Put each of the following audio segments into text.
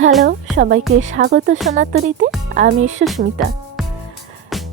Hello, সবাইকে স্বাগত সোনাতরিতে। আমি সুস্মিতা।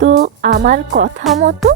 তো আমার কথা মতো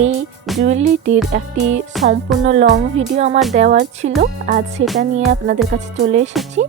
এই জুয়েলারিটির একটি সম্পূর্ণ লং ভিডিও আমার দেওয়ার ছিল। আজ সেটা নিয়ে আপনাদের কাছে চলে এসেছি।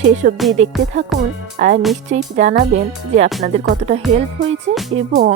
শেষ অবধি দেখতে থাকুন আর নিশ্চয়ই জানাবেন যে আপনাদের কতটা হেল্প হয়েছে এবং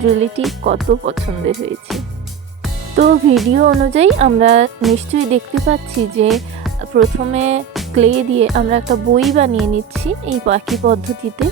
জুয়েলারিটি কত পছন্দের হয়েছে। তো ভিডিও অনুযায়ী আমরা নিশ্চয়ই দেখতে পাচ্ছি যে প্রথমে ক্লে দিয়ে আমরা একটা বই বানিয়ে নিচ্ছি এই একই পদ্ধতিতে,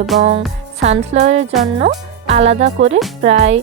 এবং সানফ্লাওয়ারের জন্য আলাদা করে প্রায়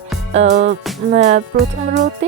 প্রথম রোতে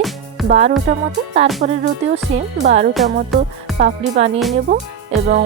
12টা মতো, তারপরের রোতেও সেম 12টা মতো পাপড়ি বানিয়ে নেব এবং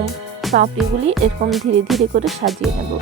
পাপড়িগুলি এরকম ধীরে ধীরে করে সাজিয়ে নেব।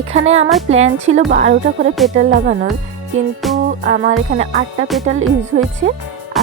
এখানে আমার প্ল্যান ছিল 12টা করে পেটাল লাগানোর, কিন্তু আমার এখানে 8টা পেটাল ইউজ হয়েছে।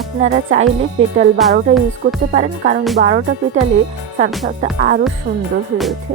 আপনারা চাইলে পেটাল 12টা ইউজ করতে পারেন, কারণ 12টা পেটালে সানফ্লাওয়ারটা আরও সুন্দর হয়ে ওঠে।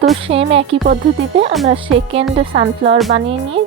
তো সেম একই পদ্ধতিতে আমরা সেকেন্ড সানফ্লাওয়ার বানিয়ে নিয়ে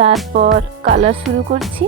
তারপর কালার শুরু করছি।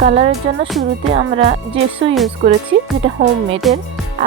কালারের জন্য শুরুতে আমরা জেসো ইউজ করেছি, যেটা হোমমেডের।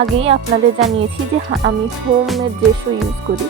আগেই আপনাদের জানিয়েছি যে আমি হোমমেড জেসো ইউজ করি।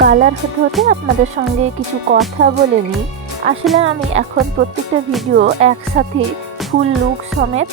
কালার হতে হতে আপনাদের সঙ্গে কিছু কথা বলে নিই। আসলে আমি এখন প্রত্যেকটা ভিডিও একসাথে ফুল লুক সমেত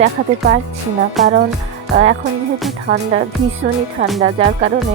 দেখাতে পারছি না, কারণ এখন যেহেতু ঠান্ডা, ভীষণই ঠান্ডা, যার কারণে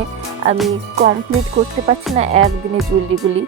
আমি কমপ্লিট করতে পারছি না একদিনে জুয়েলারিগুলি।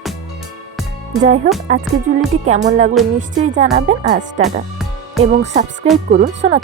যাই হোক, আজকে জুয়েলারিটি কেমন লাগলো নিশ্চয়ই জানাবেন। আজ টাটা এবং সাবস্ক্রাইব করুন সোনার।